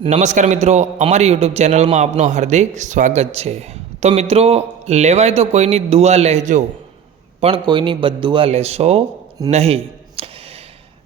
નમસ્કાર મિત્રો, અમારી યુટ્યુબ ચેનલમાં આપનું હાર્દિક સ્વાગત છે। તો મિત્રો, લેવાય તો કોઈની દુઆ લેજો, પણ કોઈની બદદુઆ લેશો નહીં।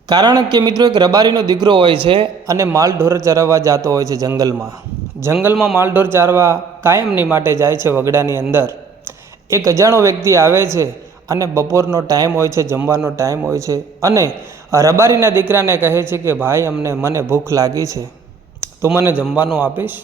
કારણ કે મિત્રો, એક રબારીનો દીકરો હોય છે અને માલઢોર ચરાવવા જતો હોય છે જંગલમાં માલઢોર ચારવા કાયમની માટે જાય છે વગડાની અંદર। એક અજાણો વ્યક્તિ આવે છે અને બપોરનો ટાઈમ હોય છે, જમવાનો ટાઈમ હોય છે અને રબારીના દીકરાને કહે છે કે ભાઈ, મને ભૂખ લાગી છે, તો મને જમવાનું આપીશ?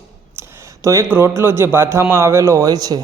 તો એક રોટલો જે ભાથામાં આવેલો હોય છે,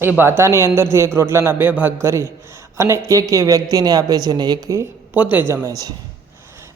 એ ભાથાની અંદરથી એક રોટલાના 2 ભાગ કરી અને એક એ વ્યક્તિને આપે છે ને એક એ પોતે જમે છે।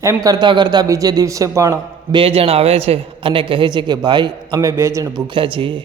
એમ કરતાં કરતાં બીજે દિવસે પણ 2 જણ આવે છે અને કહે છે કે ભાઈ, અમે 2 જણ ભૂખ્યા છીએ,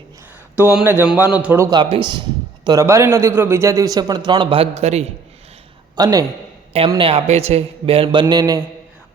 તો અમને જમવાનું થોડુંક આપીશ? તો રબારીનો દીકરો બીજા દિવસે પણ 3 ભાગ કરી અને એમને આપે છે બંનેને,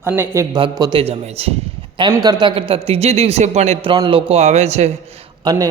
અને 1 ભાગ પોતે જમે છે। એમ કરતાં કરતાં ત્રીજે દિવસે પણ એ 3 લોકો આવે છે અને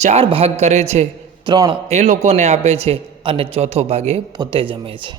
4 ભાગ કરે છે, 3 એ લોકોને આપે છે અને ચોથો ભાગ એ પોતે જમે છે।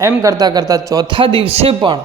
એમ કરતાં કરતાં ચોથા દિવસે પણ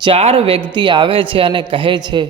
4 વ્યક્તિ આવે છે અને કહે છે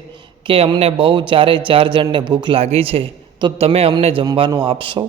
કે અમને બહુ 4 જણને ભૂખ લાગી છે, તો તમે અમને જમવાનું આપશો?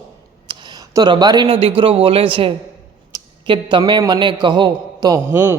તો રબારીનો દીકરો બોલે છે કે તમે મને કહો તો હું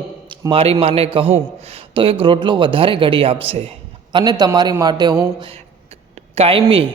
મારી માને કહું તો એક રોટલો વધારે ઘડી આપશે અને તમારી માટે હું કાયમી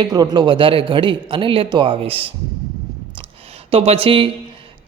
એક રોટલો વધારે ઘડી અને લેતો આવીશ। તો પછી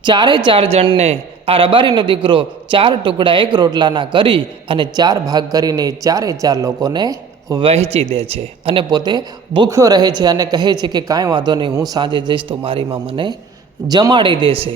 4 જણને આ રબારીનો દીકરો 4 ટુકડા એક રોટલાના કરી અને 4 ભાગ કરીને 4 લોકોને વહેંચી દે છે અને પોતે ભૂખ્યો રહે છે અને કહે છે કે કાંઈ વાંધો નહીં, હું સાંજે જઈશ તો મારી માં મને જમાડી દેશે।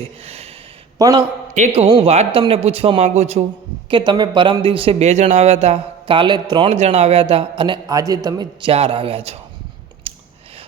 પણ એક હું વાત તમને પૂછવા માગું છું કે તમે પરમ દિવસે 2 જણ આવ્યા હતા, કાલે 3 જણ આવ્યા હતા અને આજે તમે 4 આવ્યા છો,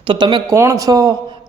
તો તમે કોણ છો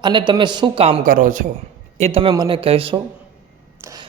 અને તમે શું કામ કરો છો એ તમે મને કહેશો?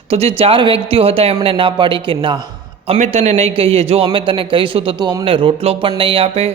તો જે 4 વ્યક્તિઓ હતા એમણે ના પાડી કે ના, અમે તને નહીં કહીએ, જો અમે તને કહીશું તો તું અમને રોટલો પણ નહીં આપે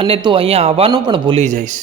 અને તું અહીંયા આવવાનું પણ ભૂલી જઈશ।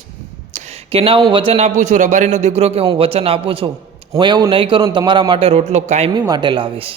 કે ના, હું વચન આપું છું, રબારીનો દીકરો કે હું વચન આપું છું, હું એવું નહીં કરું ને તમારા માટે રોટલો કાયમી માટે લાવીશ,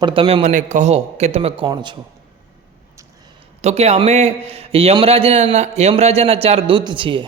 પણ તમે મને કહો કે તમે કોણ છો? તો કે અમે યમરાજાના 4 દૂત છીએ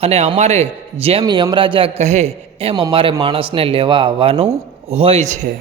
અને અમારે જેમ યમરાજા કહે એમ અમારે માણસને લેવા આવવાનું હોય છે।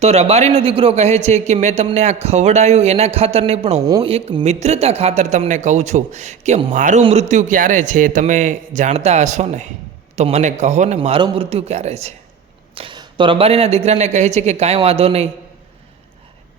તો રબારીનો દીકરો કહે છે કે મેં તમને આ ખવડાયું એના ખાતર નહીં, પણ હું એક મિત્રતા ખાતર તમને કહું છું કે મારું મૃત્યુ ક્યારે છે તમે જાણતા હશો ને, તો મને કહો ને, મારું મૃત્યુ ક્યારે છે? તો રબારીના દીકરાને કહે છે કે કાંઈ વાંધો નહીં,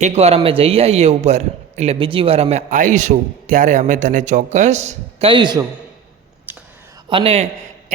એકવાર અમે જઈ આવીએ ઉપર, એટલે બીજી વાર અમે આવીશું ત્યારે અમે તને ચોક્કસ કહીશું। અને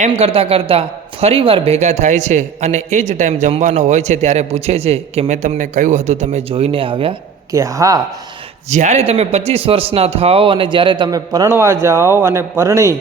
એમ કરતાં કરતાં ફરીવાર ભેગા થાય છે અને એ જ ટાઈમ જમવાનો હોય છે ત્યારે પૂછે છે કે મેં તમને કહ્યું હતું તમે જોઈને આવ્યા? કે હા, જ્યારે તમે 25 વર્ષના થાઓ અને જ્યારે તમે પરણવા જાઓ અને પરણી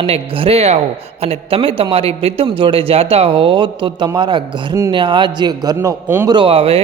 અને ઘરે આવો અને તમે તમારી પ્રીતમ જોડે જાતા હો, તો તમારા ઘરના જે ઘરનો ઉંબરો આવે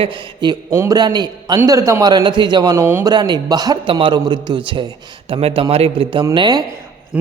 એ ઉંબરાની અંદર તમારે નથી જવાનું, ઉંબરાની બહાર તમારું મૃત્યુ છે, તમે તમારી પ્રીતમને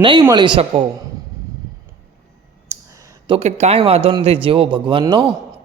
નહીં મળી શકો। તો કે કાંઈ વાંધો નથી, જેવો ભગવાનનો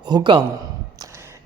હુકમ,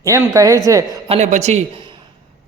એમ કહે છે। અને પછી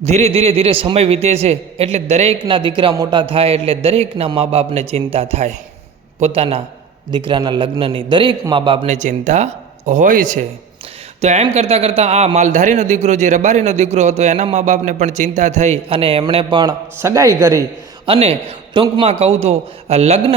ધીરે સમય વીતે છે એટલે દરેકના દીકરા મોટા થાય એટલે દરેકના મા બાપને ચિંતા થાય, પોતાના દીકરાના લગ્નની દરેક મા બાપને ચિંતા હોય છે। તો એમ કરતાં કરતાં આ માલધારીનો દીકરો, જે રબારીનો દીકરો હતો, એના મા બાપને પણ ચિંતા થઈ અને એમણે પણ સગાઈ કરી અને ટૂંકમાં કહું તો લગ્ન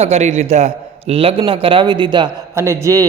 કરાવી દીધા। અને જે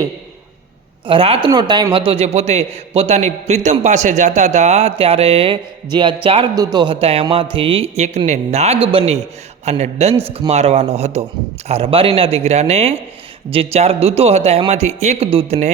રાતનો ટાઈમ હતો, જે પોતાની પ્રીતમ પાસે જતા હતા, ત્યારે જે આ 4 દૂતો હતા એમાંથી એકને નાગ બની અને ડંખ મારવાનો હતો। આ રબારીના દીકરાને જે 4 દૂતો હતા એમાંથી એક દૂતને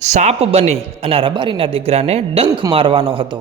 સાપ બની અને આ રબારીના દીકરાને ડંખ મારવાનો હતો।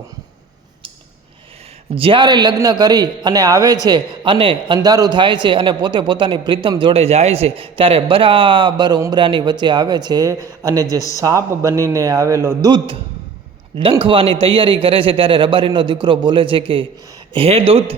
જ્યારે લગ્ન કરી અને આવે છે અને અંધારું થાય છે અને પોતે પોતાની પ્રીતમ જોડે જાય છે, ત્યારે બરાબર ઉંબરાની વચ્ચે આવે છે અને જે સાપ બનીને આવેલો દૂત ડંખવાની તૈયારી કરે છે, ત્યારે રબારીનો દીકરો બોલે છે કે હે દૂત,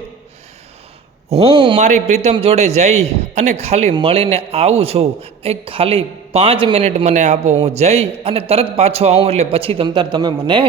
હું મારી પ્રીતમ જોડે જઈ અને ખાલી મળીને આવું છું, એક ખાલી 5 મિનિટ મને આપો, હું જઈ અને તરત પાછો આવું, એટલે પછી તમે મને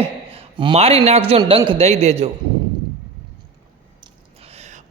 મારી નાખજો ને ડંખ દઈ દેજો।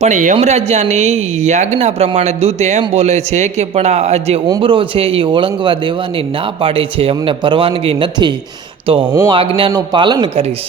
પણ યમરાજાની યાજ્ઞા પ્રમાણે દૂત એમ બોલે છે કે પણ આ જે ઉંબરો છે એ ઓળંગવા દેવાની ના પાડી છે, અમને પરવાનગી નથી, તો હું આજ્ઞાનું પાલન કરીશ.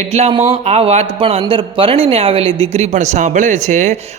એટલામાં આ વાત પણ અંદર પરણીને આવેલી દીકરી પણ સાંભળે છે.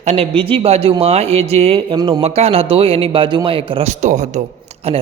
અને બીજી બાજુમાં એ જે એમનું મકાન હતું એની બાજુમાં એક રસ્તો હતો, અને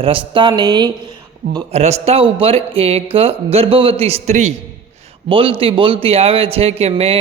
રસ્તા ઉપર એક ગર્ભવતી સ્ત્રી બોલતી આવે છે કે મેં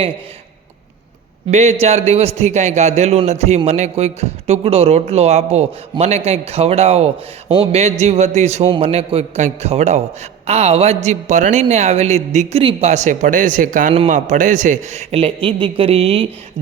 2-4 દિવસથી કાંઈ ગાધેલું નથી, મને કોઈક ટુકડો રોટલો આપો, મને કંઈક ખવડાવો, હું બેજીવતી છું, મને કોઈક કંઈક ખવડાવો. આ અવાજ જે પરણીને આવેલી દીકરી પાસે પડે છે, કાનમાં પડે છે. એટલે એ દીકરી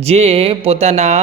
જે પોતાના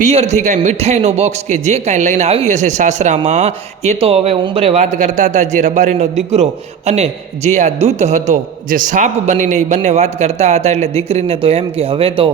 પિયરથી કાંઈ મીઠાઈનું બોક્સ કે જે કાંઈ લઈને આવી હશે સાસરામાં, એ તો હવે ઉંબરે વાત કરતા હતા, જે રબારીનો દીકરો અને જે આ દૂત હતો, જે સાપ બનીને એ બંને વાત કરતા હતા. એટલે દીકરીને તો એમ કે હવે તો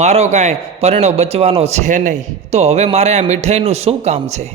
મારો કાંઈ પરણો બચવાનો છે નહીં, તો હવે મારે આ મીઠાઈનું શું કામ છે.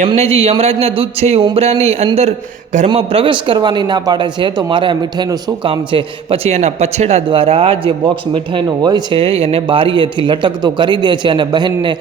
એમને જે યમરાજના દૂત છે એ ઉંબરાની અંદર ઘરમાં પ્રવેશ કરવાની ના પાડે છે, તો મારે આ મીઠાઈનું શું કામ છે. પછી એના પછેડા દ્વારા જે બોક્સ મીઠાઈનું હોય છે એને બારીએથી લટકતું કરી દે છે, અને બહેનને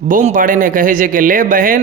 બૂમ પાડીને કહે છે કે લે બહેન,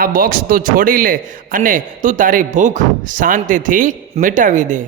આ બોક્સ તું છોડી લે અને તું તારી ભૂખ શાંતિથી મિટાવી દે.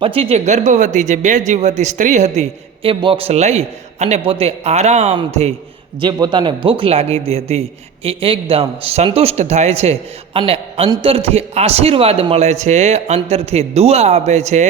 પછી જે ગર્ભવતી, જે બેજીવતી સ્ત્રી હતી એ બોક્સ લઈ અને પોતે આરામથી જે પોતાને ભૂખ લાગી હતી એ એકદમ સંતુષ્ટ થાય છે, અને અંતરથી આશીર્વાદ મળે છે, અંતરથી દુઆ આપે છે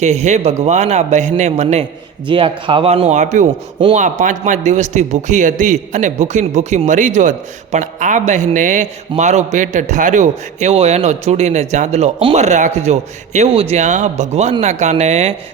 કે હે ભગવાન, આ બહેને મને જે આ ખાવાનું આપ્યું, હું આ 5-5 દિવસથી ભૂખી હતી અને ભૂખી મરી જોત, પણ આ બહેને મારું પેટ ઠાર્યું, એવો એનો ચૂડીને ચાંદલો અમર રાખજો. એવું જ્યાં ભગવાનના કાને,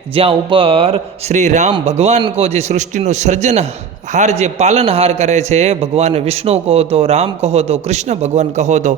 જ્યાં ઉપર શ્રી રામ ભગવાન કો જે સૃષ્ટિનું સર્જનહાર, જે પાલનહાર કરે છે, ભગવાન વિષ્ણુ કહો તો, રામ કહો તો, કૃષ્ણ ભગવાન કહો તો,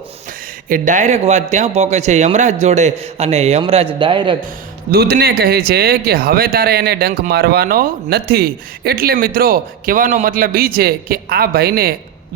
એ ડાયરેક્ટ વાત ત્યાં પહોંચે છે યમરાજ જોડે. અને યમરાજ ડાયરેક્ટ દૂતને કહે છે કે હવે તારે એને ડંખ મારવાનો નથી. એટલે મિત્રો કહેવાનો મતલબ એ છે કે આ ભાઈને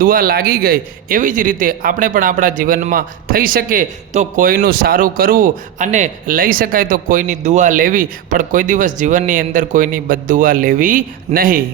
દુઆ લાગી ગઈ. એવી જ રીતે આપણે પણ આપણા જીવનમાં થઈ શકે તો કોઈનું સારું કરવું, અને લઈ શકાય તો કોઈની દુઆ લેવી, પણ કોઈ દિવસ જીવનની અંદર કોઈની બદદુઆ લેવી નહીં.